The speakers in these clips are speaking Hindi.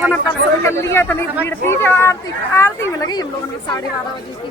लोगों ने दर्शन कर लिया, इतनी भीड़ थी जो आरती में लगी हम लोगों ने 12:30 बजे की।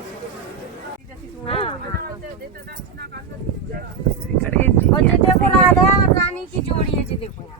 और जी देखो राधा और रानी की जोड़ी है जी, देखो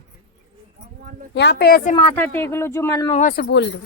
यहाँ पे ऐसे माथा टेक लो, जो मन में हो से बोल दो।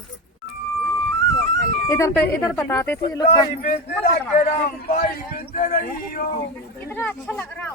इधर बताते थे लोग। इतना अच्छा लग रहा है।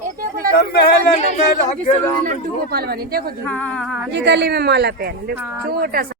लड्डू गोपाल बने, देखो हाँ ये गले में माला पहन, देखो छोटा सा।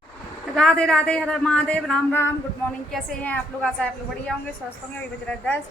राधे राधे, हर महादेव, राम राम, गुड मॉर्निंग। कैसे हैं आप लोग? आशा है आप लोग बढ़िया होंगे, स्वस्थ होंगे। अभी बज रहा है 10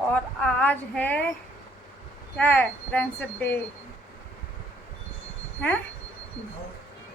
और आज है क्या है? फ्रेंडशिप डे है,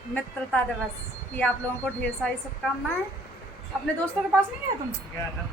मित्रता दिवस की आप लोगों को ढेर सारी शुभकामनाएं। अपने दोस्तों के पास नहीं गया तुम?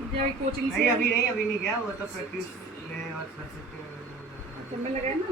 जो अभी कोचिंग से अभी नहीं गया, वो तो प्रैक्टिस में और सरस्वती मिल गए ना।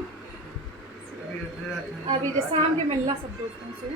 अभी जो शाम के मिलना सब दोस्तों से,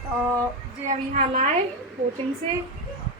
तो जो अभी हाल आए कोचिंग से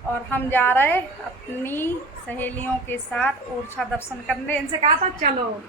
और हम जा रहे अपनी सहेलियों के साथ ओरछा दर्शन करने। इनसे कहा था चलो,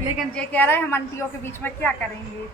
लेकिन ये कह रहे हैं हम आंटियों के बीच में क्या करेंगे।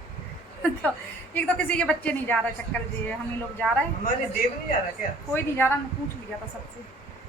तो एक तो किसी के बच्चे नहीं जा रहे, चक्कर जी हम ही लोग जा रहे हैं। हमारे देव नहीं जा रहा क्या? कोई नहीं जा रहा, मैं पूछ लिया था सबसे।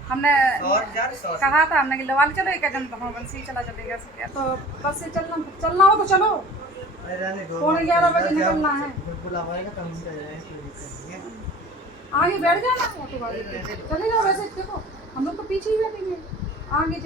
हमने कहा था, हमने लवाल चलो एक जन, तो बंसी चला चलेगा क्या, तो बस से चलना हो तो चलो। 11:15 बजे निकलना है। आगे बैठ जाना ऑटो वाले पे, चले जाओ। वैसे देखो हम लोग तो पीछे ही बैठेंगे, आगे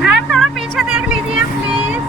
मैम थोड़ा पीछे देख लीजिए प्लीज।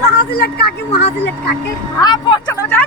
वहाँ से लटका के आप वो चलो जाए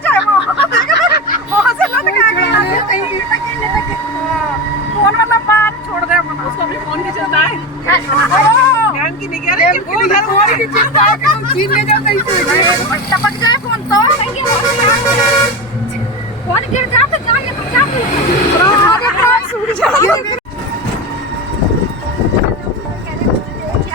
वहाँ से लटका के फोन मतलब बाहर छोड़ दे, उसको अपने फोन की चिंता है। की नहीं कह रहे फोन की चिंता है कि तुम छीन ले जाओ कहीं से, टपक जाए फोन तो फोन गिर जाओ तो जान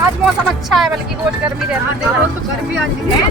आज मौसम अच्छा है, बल्कि रोज गर्मी रहती है। तो गर्मी आज है,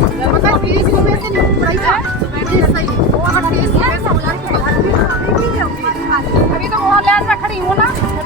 अभी तो वहाँ लाइन में खड़ी हूँ ना,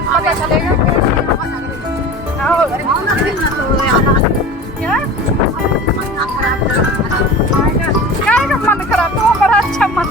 पता चलेगा क्या मन खराब, तो बड़ा अच्छा मन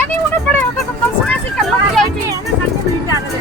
नहीं होने पड़े होते, तुम दर्शन ऐसे कर लो।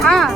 हाँ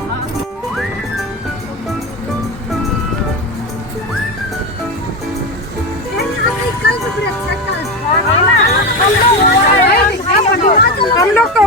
हम लोग तो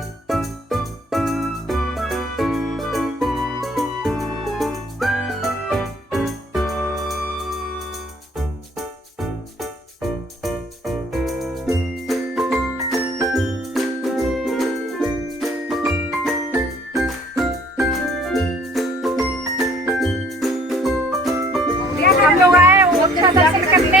आए ओरछा दर्शन करने।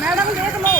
मैडम देख लो,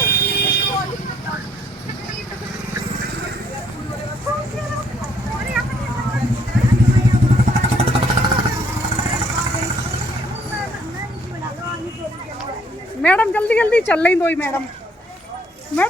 मैडम जल्दी जल्दी चल रही दो ही। मैडम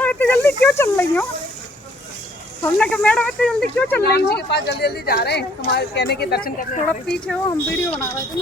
इतनी जल्दी क्यों चल रही हो? हमने कहा मैडम इतनी जल्दी क्यों चल रही हो? के पास जल्दी जल्दी जा रहे हैं, तुम्हारे कहने के दर्शन करने। थोड़ा पीछे हो, हम वीडियो बना रहे थे।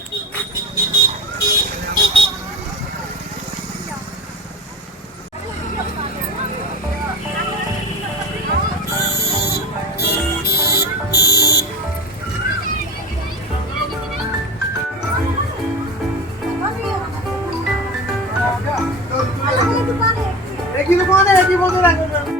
एक ही दुकान है, एक ही बोल रहा है।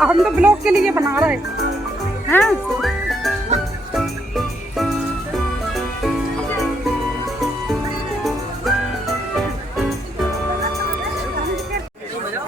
हम तो ब्लॉग के लिए बना रहे हैं।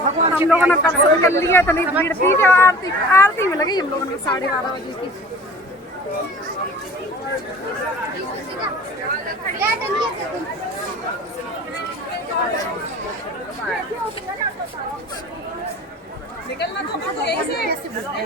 भगवान हम लोगों ने दर्शन कर लिया, इतनी भीड़ थी जो आरती में लगी हम लोगों ने 12:30 बजे की।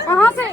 कहाँ से?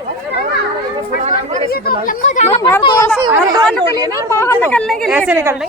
हरिद्वार के लिए नहीं, बाहर निकलने के लिए। ऐसे निकलने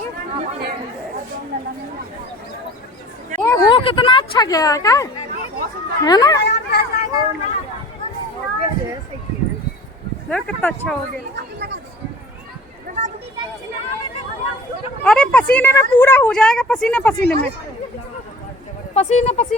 वो कितना अच्छा गया है, क्या है ना? देखो कितना अच्छा हो गया। अरे पसीने में पूरा हो जाएगा, पसीने पसीने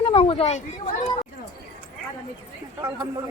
में हो जाएगा। हम लोग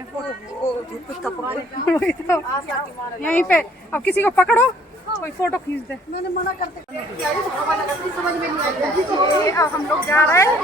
यहीं पे अब किसी को पकड़ो, कोई फोटो खींच दे। मैंने मना करते समझ में नहीं आया। अब हम लोग जा रहे हैं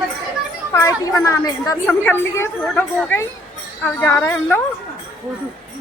पार्टी बनाने, दर्शन कर लिए, फोटो हो गई, अब जा रहे हैं हम लोग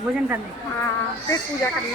भोजन करने। हाँ, फिर पूजा करने।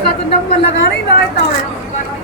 का तो नंबर लगा नहीं रहता है।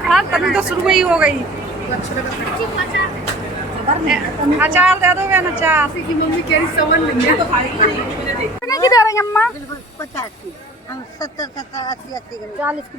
हाँ, तभी तो शुरू ही हो गई। अचार दे दोगे ना? अचार की मम्मी कह रही समझ नहीं है तो खाएगी। की दे रही अम्मा? 50 की, हम 70 80 40 की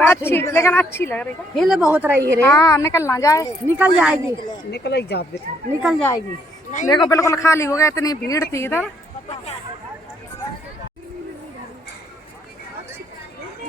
अच्छी, लेकिन अच्छी लग रही है। हिल बहुत रही है। हाँ, निकल ना जाए। निकल जाएगी, निकल ही जाओ, निकल जाएगी। देखो बिल्कुल खाली हो गया, इतनी भीड़ थी इधर।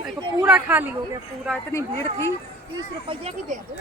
देखो पूरा खाली हो गया, पूरा इतनी भीड़ थी। 30 रुपया भी दे दो।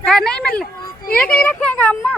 क्या नहीं मिल, एक ही रखेगा अम्मा?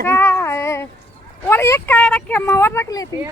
क्या है? और एक काय रखे अम्मा, और रख लेती है।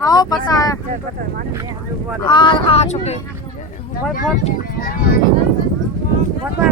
हाँ पता है, आ चुके।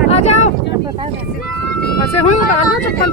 आ जाओ, वैसे हुई उतार लो चप्पल।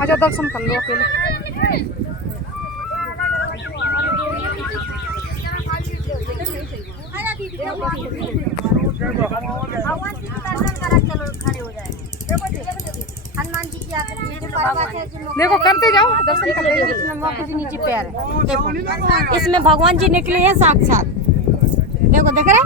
अच्छा दर्शन कर लो अकेले। भगवान जी के दर्शन करा, चलो खड़े हो जाए। हनुमान जी की देखो करते जाओ, दर्शन करते जाओ। इसमें मौके के नीचे पैर है, देखो इसमें भगवान जी निकले हैं साक्षात। देखो देख रहे,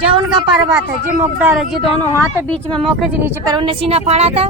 जो उनका पर्वत है, जो मुकदार है, जो दोनों हाथ है, बीच में मौके के नीचे पैर, उन्हें सीना फाड़ा था।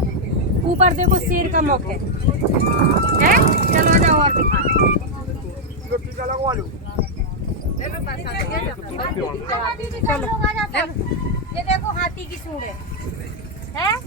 ऊपर देखो शेर का मुख है। चलो जाओ और दिखा। ये देखो हाथी की सूंड है,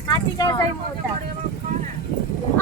हाथी जैसा ही होता है।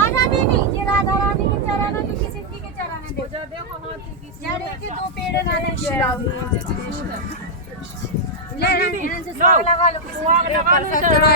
आजा दीदी, ये राधा रानी के चरण है, किसी सिद्धि के चरण है। देखो हाथी की सूंड है, 2 पेड़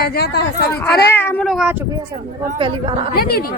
जाता है सभी। अरे हम लोग आ चुके हैं, सब पहली बार आ रहे हैं। दीदी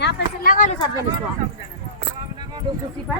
यहाँ पर से लगा लो सब जने को। तो कुर्सी पर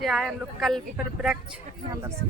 आए लोग कल पर वृक्ष दर्शन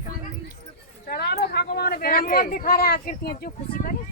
भगवान दिखा रहा है आकृतियाँ, जो खुशी करे।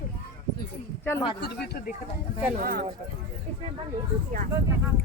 चलो कुछ भी तो दिख रहा है। चलो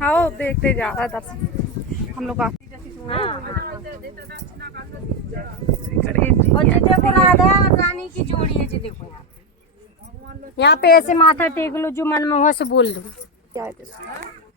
हाँ, देखते जा रहा है दर्शन हम लोग। और जो देखो राधा और रानी की जोड़ी है, जो देखो यहाँ पे ऐसे माथा टेक लो, जो मन में हो से बोल दो।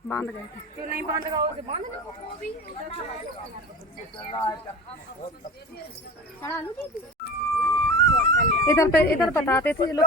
बांध गए थे, जो नहीं बांध रहा उसे बांध दो। चढ़ा लो। इधर बताते थे ये लोग।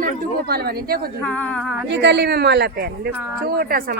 लड्डू गोपाल बने देखो दीदी। हाँ ये गले में माला पहन देखो छोटा सा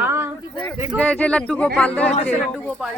जय जय लड्डू गोपाल लड्डू गोपाल।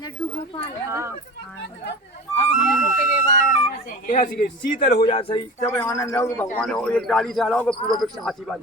लड्डू गोपाल ऐसी शीतल हो जाए सही सब आनंद रहोगे भगवान हो। एक डाली से हलाओगे पूरा वृक्ष आशीर्वाद।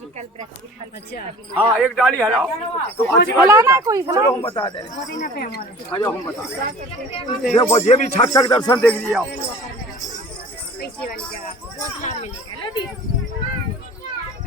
हाँ एक डाली हलाओ तो आशीर्वाद। चलो हम बता दे हम बता देखो ये भी छक छक दर्शन देख लिया।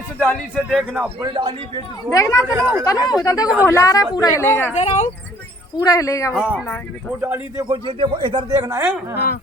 इस डाली से देखना बड़ी डाली पे देखना तनु उधर देखो वो हिला रहा है पूरा हिलेगा पूरा हिलेगा वो। हाँ, वो डाली देखो ये देखो इधर देखना है।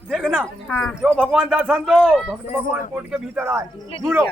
देखना हाँ। जो भगवान दर्शन दो भक्त भगवान कोट के भीतर आए दूरो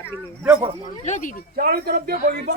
देखो लो दीदी चारों तरफ देखो ऊपर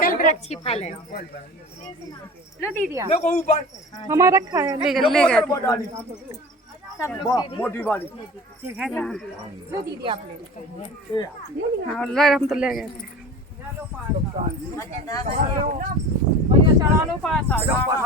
कल वृक्ष फल है। लो दीदी आप देखो ऊपर हमारा रखा है ले गए वो डाली वाह मोटी वाली। लो दीदी आप ले हाँ हम तो ले गए थे।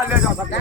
ले जा सकते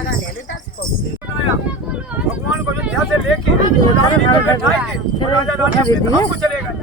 भगवान को ध्यान से लेके डाली पे बैठाएंगे राजा रानी अपने धाम को चले गए।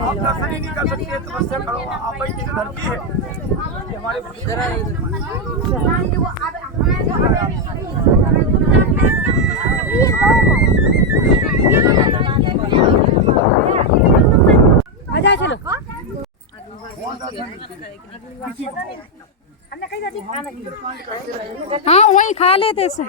आप दर्शन ही नहीं कर सकते तपस्या करो। आप ही की धरती है ये हमारे मजा चलो। हाँ वही खा लेते से।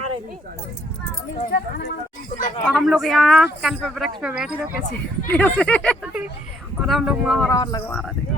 हम लोग यहाँ कल पे वृक्ष पे बैठे थे कैसे कैसे और हम लोग मोहर और लगवा रहे थे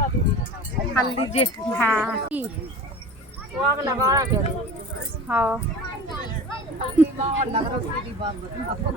हल्दी जी। हाँ हाँ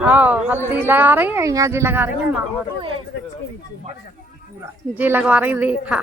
हाँ हल्दी लगा रही है यहाँ जी लगा रही है मोहर जी लगवा रही रेखा।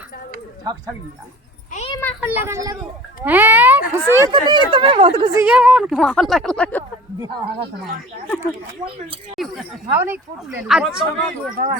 हैं खुशी इतनी तुम्हें बहुत खुशी है माहौल लगा अच्छा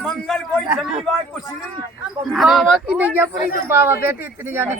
मंगल कोई शनिवार कुछ दिन बाबा की नहीं है पूरी तो बाबा बेटी इतनी जाने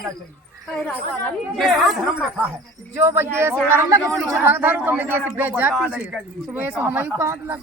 ये धर्म रखा है। जो बजे ऐसे करम लगे पीछे भाग धरो तो लगे ऐसे बेच जा पीछे सुबह से हमें कहां लग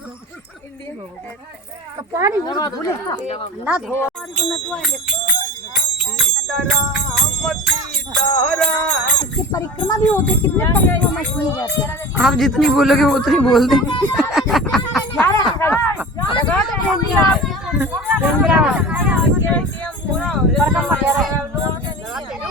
तो पानी भूले ना धो इसकी परिक्रमा भी होती कितने परिक्रमा की जाती है। आप जितनी बोलोगे वो उतनी बोल दे।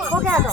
हो गया तो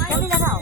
जल्दी लगाओ।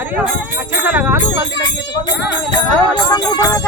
अरे अच्छे से लगा दो जल्दी लगी तो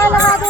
लगा दो।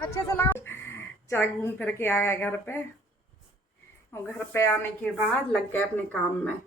अच्छे से लगा। चाय घूम फिर के आ गए घर पे और घर पे आने के बाद लग गए अपने काम में।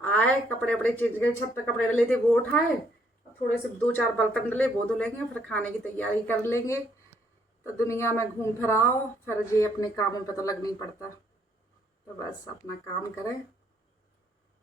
आए कपड़े वपड़े चेंज गए छत पे कपड़े डले थे वो उठाए थोड़े से 2-4 बर्तन डले वो धुलेंगे फिर खाने की तैयारी कर लेंगे। तो दुनिया में घूम फिर आओ फिर जी अपने कामों पे तो लग नहीं पड़ता तो बस अपना काम करें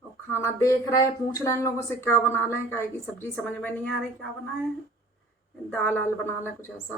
और खाना देख रहे पूछ लें लोगों से क्या बना लें काय की सब्जी समझ में नहीं आ रही क्या बनाए दाल आल बना लें कुछ ऐसा।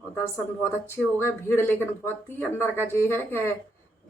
और दर्शन बहुत अच्छे हो गए भीड़ लेकिन बहुत थी अंदर का ये है कि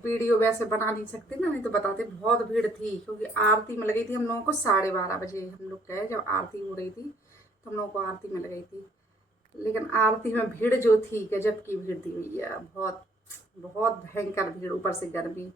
वीडियो वैसे बना नहीं सकते ना नहीं तो बताते बहुत भीड़ थी क्योंकि आरती में लगी थी हम लोगों को 12:30 बजे हम लोग गए जब आरती हो रही थी तो हम लोगों को आरती में लगी थी लेकिन आरती में भीड़ जो थी गजब की भीड़ थी भैया बहुत बहुत भयंकर भीड़ ऊपर से गर्मी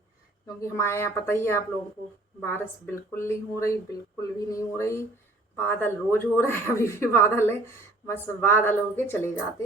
क्योंकि हमारे यहाँ पता ही है आप लोगों को बारिश बिल्कुल नहीं हो रही बिल्कुल भी नहीं हो रही बादल रोज हो रहा है अभी भी बादल है बस बादल होके चले जाते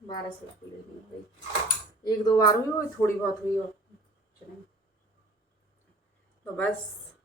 बारिश बिल्कुल ही नहीं हो रही 1-2 बार हुई हो थोड़ी बहुत हुई हो तो बस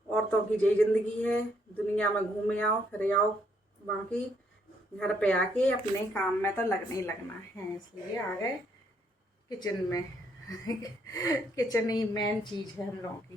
औरतों की यही ज़िंदगी है दुनिया में घूमे आओ फिर आओ बाकी घर पे आके अपने काम में तो लगना ही लगना है इसलिए आ गए किचन में किचन ही मेन चीज़ है हम लोगों की,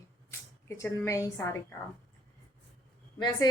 किचन में ही सारे काम। वैसे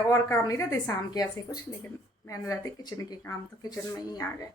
और काम नहीं रहते शाम के ऐसे कुछ, लेकिन मैंने रहते किचन के काम, तो किचन में ही आ गए।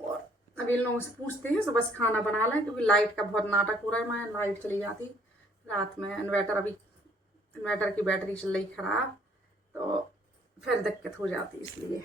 और अभी इन लोगों से पूछते हैं तो बस खाना बना लें, क्योंकि लाइट का बहुत नाटक हो रहा है। मैं लाइट चली जाती रात में, इन्वर्टर की बैटरी चल रही ख़राब, तो फिर दिक्कत हो जाती इसलिए।